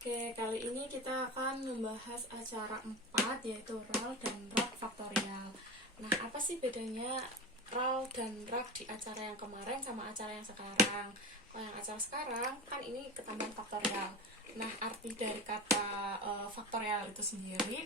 Oke, kali ini kita akan membahas acara 4, yaitu RAL dan RAG faktorial. Nah, apa sih bedanya RAL dan RAG di acara yang kemarin sama acara yang sekarang? Kalau yang acara sekarang kan ini ketambahan faktorial. Nah, arti dari kata faktorial itu sendiri,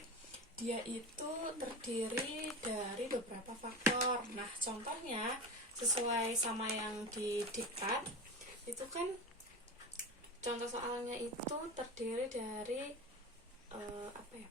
dia itu terdiri dari beberapa faktor. Nah, contohnya sesuai sama yang di diktat, itu kan contoh soalnya itu terdiri dari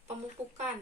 pemupukan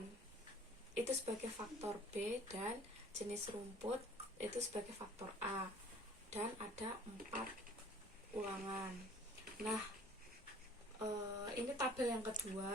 itu sebagai faktor B, dan jenis rumput itu sebagai faktor A, dan ada 4 ulangan. Nah, ini tabel yang kedua.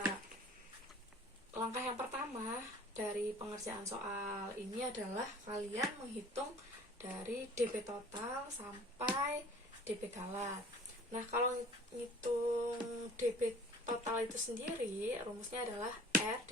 Langkah yang pertama dari pengerjaan soal ini adalah kalian menghitung dari DP total sampai DP galat. Nah, kalau ngitung DP total itu sendiri, rumusnya adalah R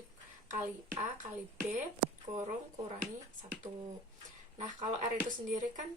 kali A kali B kurangi 1. Nah, kalau R itu sendiri kan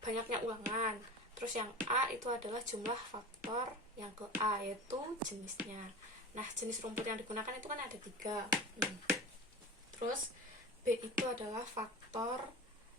banyaknya ulangan. Terus yang A itu adalah jumlah faktor yang ke A, yaitu jenisnya. Nah, jenis rumput yang digunakan itu kan ada 3. Terus B itu adalah faktor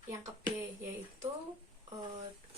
yang ke B, yaitu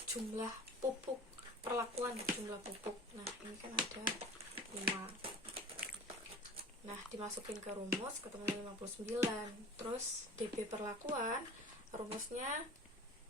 jumlah pupuk, perlakuan jumlah pupuk. Nah, ini kan ada 5. Nah, dimasukin ke rumus ketemu 59. Terus DB perlakuan, rumusnya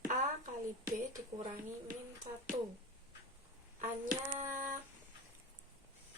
A kali B dikurangi min 1. A nya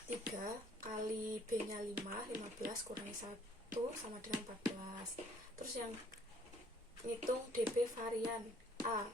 3 kali B nya 15 kurangi 1 sama dengan 14. Terus yang ngitung DB varian A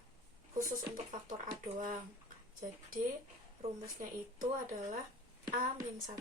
khusus untuk faktor A doang. Jadi rumusnya itu adalah A min 1.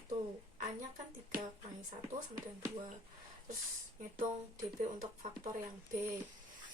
A nya kan 3 kurangi 1 sama dengan 2. Terus ngitung DB untuk faktor yang B,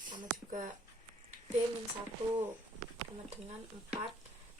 sama juga B min 1 sama dengan 4.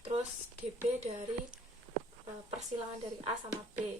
Terus DB dari persilangan dari A sama B,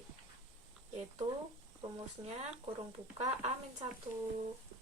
yaitu rumusnya kurung buka A min 1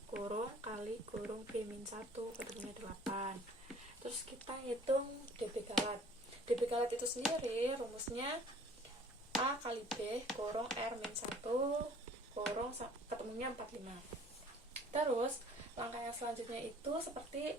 kurung kali kurung B min 1 ketemunya 8. Terus kita hitung DB galat. DB galat itu sendiri rumusnya A kali B kurung R min 1 kurung ketemunya 45. Terus langkah yang selanjutnya itu seperti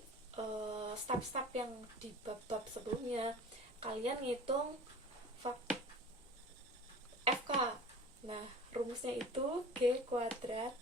step-step yang di bab-bab sebelumnya. Kalian ngitung FK. Nah, rumusnya itu G kuadrat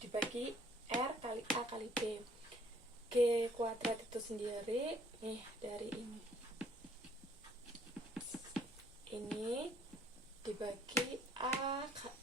dibagi R kali A kali B. G kuadrat itu sendiri nih dari ini dibagi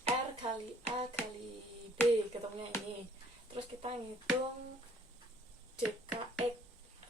R kali A kali B, ketemunya ini. Terus kita ngitung JKX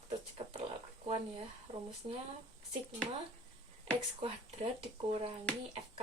atau jika perlakuan ya, rumusnya sigma X kuadrat dikurangi FK.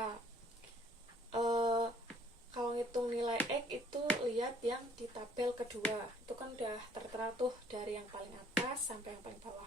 Kalau ngitung nilai X itu lihat yang di tabel kedua, itu kan udah tertera tuh dari yang paling atas sampai yang paling bawah.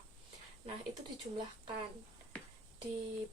Nah, itu dijumlahkan di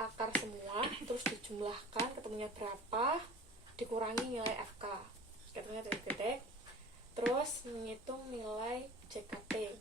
akar semua, terus dijumlahkan ketemunya berapa, dikurangi nilai FK, ketemunya titik-titik. Terus menghitung nilai JKT.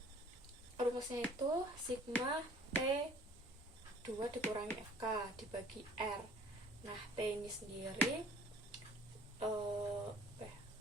Rumusnya itu sigma T2 dikurangi FK dibagi R. Nah, T ini sendiri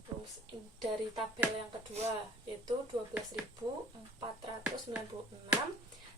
terus dari tabel yang kedua, yaitu 12.496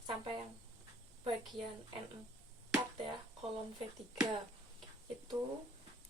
sampai yang bagian N4 ya, kolom V3 itu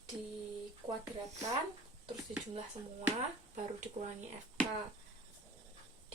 dikuadratkan, terus dijumlah semua, baru dikurangi FK,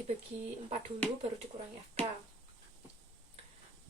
dibagi 4 dulu baru dikurangi FK.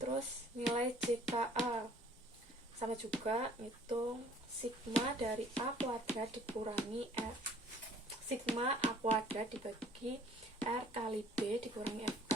Terus nilai JKA sama juga ngitung sigma dari A kuadrat dikurangi R, sigma A kuadrat dibagi R kali B dikurangi FK.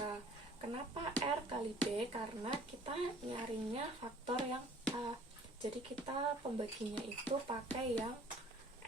Kenapa R kali B? Karena kita nyarinya faktor yang A, jadi kita pembaginya itu pakai yang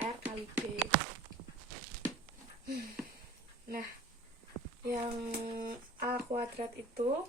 R kali B. Nah, yang A kuadrat itu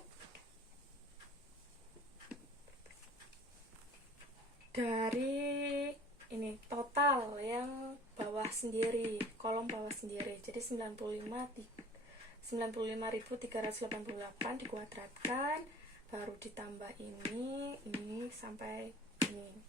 dari ini total yang bawah sendiri, kolom bawah sendiri. Jadi 95.388 dikuadratkan, baru ditambah ini sampai ini.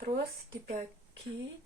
terus dibagi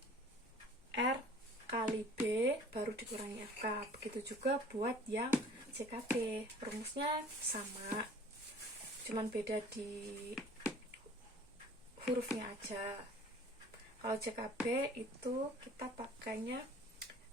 R kali B baru dikurangi FK. Begitu juga buat yang JKB, rumusnya sama, cuman beda di hurufnya aja. Kalau JKB itu kita pakainya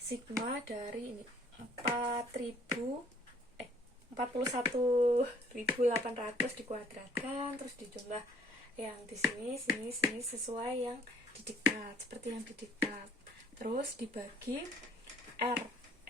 sigma dari ini 41.800 dikuadratkan terus dijumlah yang di sini sesuai yang didiktat, seperti yang didiktat. Terus dibagi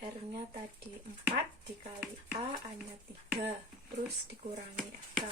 R-nya tadi 4 dikali A-nya 3, terus dikurangi FK.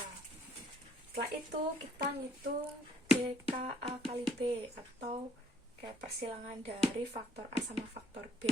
Setelah itu kita ngitung JKA kali B, atau kayak persilangan dari faktor A sama faktor B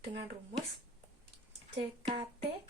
dengan rumus JKT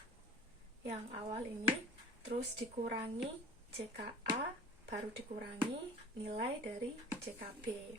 yang awal ini, terus dikurangi JKA, baru dikurangi nilai dari JKB.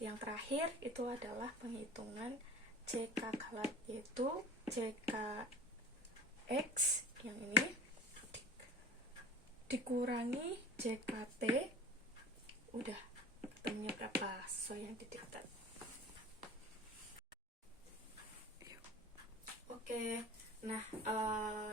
Yang terakhir itu adalah penghitungan JK galat, yaitu JKX yang ini dikurangi JKT, udah ketemunya berapa sesuai yang didiktat. Oke, nah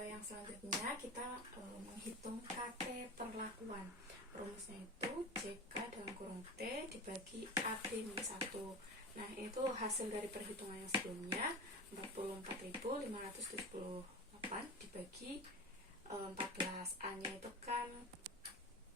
yang selanjutnya kita menghitung KT perlakuan. Rumusnya itu JK dalam kurung T dibagi AB-1. Nah, itu hasil dari perhitungan yang sebelumnya, 44.578 dibagi 14. A-nya itu kan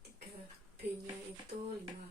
3, B-nya itu 5. 4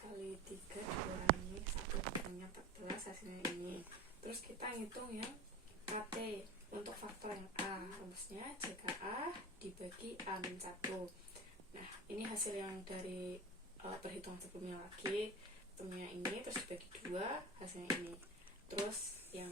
kali 3 dikurangi 1 hasilnya 14, hasilnya ini. Terus kita hitung yang KT untuk faktor yang A, rumusnya JKA dibagi A-1. Nah, ini hasil yang dari perhitungan sebelumnya lagi, ketemunya ini, terus dibagi 2, hasilnya ini. Terus yang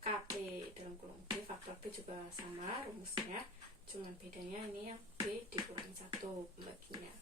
KT dalam kurung B, faktor B juga sama rumusnya, cuman bedanya ini yang B dikurangi 1 pembaginya.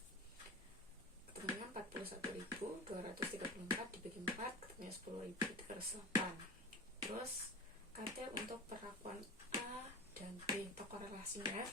Ketemunya 41.234 dibagi 4, ketemunya 10.308. Terus KT untuk perlakuan A dan B, atau korelasinya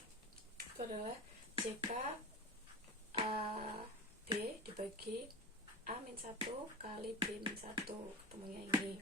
itu adalah JK B dibagi A-1 kali B-1, ketemunya ini.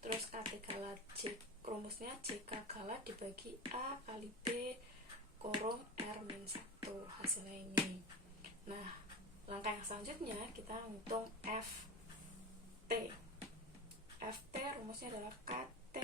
Terus KT galat rumusnya JK galat dibagi A kali B kurung R-1, hasilnya ini. Nah, langkah yang selanjutnya kita ngitung FT. FT rumusnya adalah KT.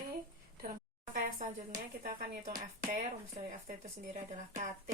Dalam langkah yang selanjutnya kita akan hitung FT. Rumus dari FT itu sendiri adalah KT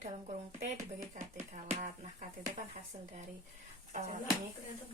dalam kurung T dibagi KT galat. Nah, KT itu kan hasil dari ini, terus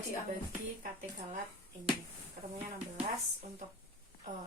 dibagi KT galat ini, ketemunya 16. Untuk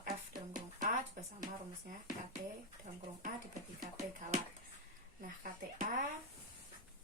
F dalam kurung A juga sama rumusnya, KT dalam kurung A dibagi KT galat. Nah, KTA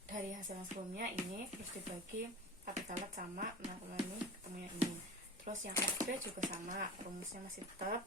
dari hasil yang sebelumnya ini, terus dibagi KT galat sama, nah ini ketemunya ini. Terus yang FB juga sama, rumusnya masih tetap,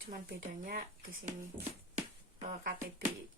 cuman bedanya di sini KTB.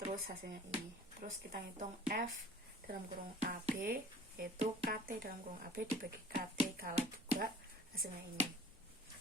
Terus hasilnya ini. Terus kita hitung F dalam kurung AB, yaitu KT dalam kurung AB dibagi KT galat juga, hasilnya ini.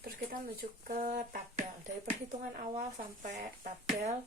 Terus kita menuju ke tabel. Dari perhitungan awal sampai tabel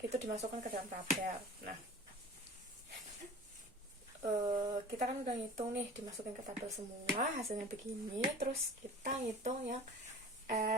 itu dimasukkan ke dalam tabel. Nah, kita kan udah ngitung nih, dimasukin ke tabel semua, hasilnya begini. Terus kita ngitung yang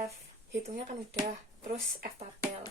F, hitungnya kan udah. Terus F tabel.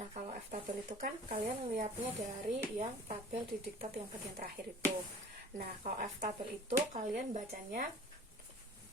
Nah, kalau F tabel itu kan kalian lihatnya dari yang tabel didiktat yang bagian terakhir itu. Nah, kalau F tabel itu kalian bacanya,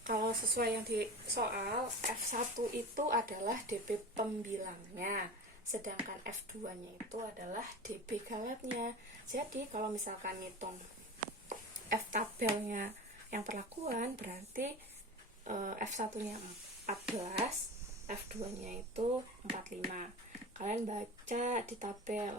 kalau sesuai yang di soal, F1 itu adalah DB pembilangnya, sedangkan F2-nya itu adalah DB galatnya. Jadi, kalau misalkan ngitung F tabelnya yang perlakuan, berarti F1-nya 14, F2-nya itu 45. Kalian baca di tabel,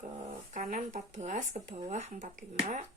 ke kanan 14, ke bawah 45.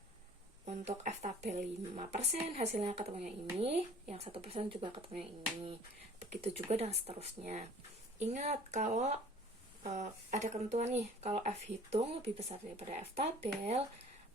Untuk F tabel 5%, hasilnya ketemunya ini, yang 1% juga ketemunya ini. Begitu juga dan seterusnya. Ingat, kalau ada ketentuan nih, kalau F hitung lebih besar daripada F tabel,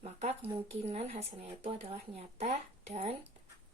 maka kemungkinan hasilnya itu adalah nyata dan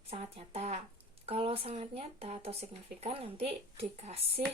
sangat nyata. Kalau sangat nyata atau signifikan, nanti dikasih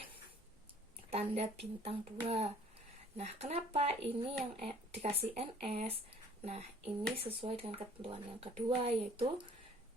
tanda bintang 2. Nah, kenapa ini yang dikasih NS? Nah, ini sesuai dengan ketentuan yang kedua, yaitu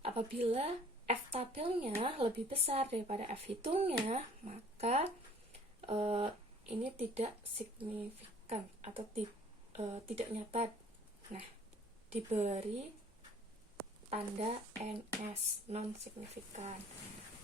apabila F tabelnya lebih besar daripada F hitungnya, maka ini tidak signifikan atau tidak nyata. Nah, diberi tanda NS, non signifikan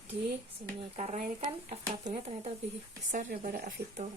di sini, karena ini kan F tabelnya ternyata lebih besar daripada F hitung.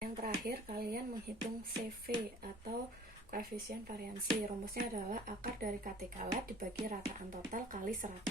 Yang terakhir, kalian menghitung CV atau koefisien variansi. Rumusnya adalah akar dari KT lab dibagi rataan total kali 100%,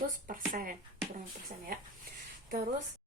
kurang persen ya. Terus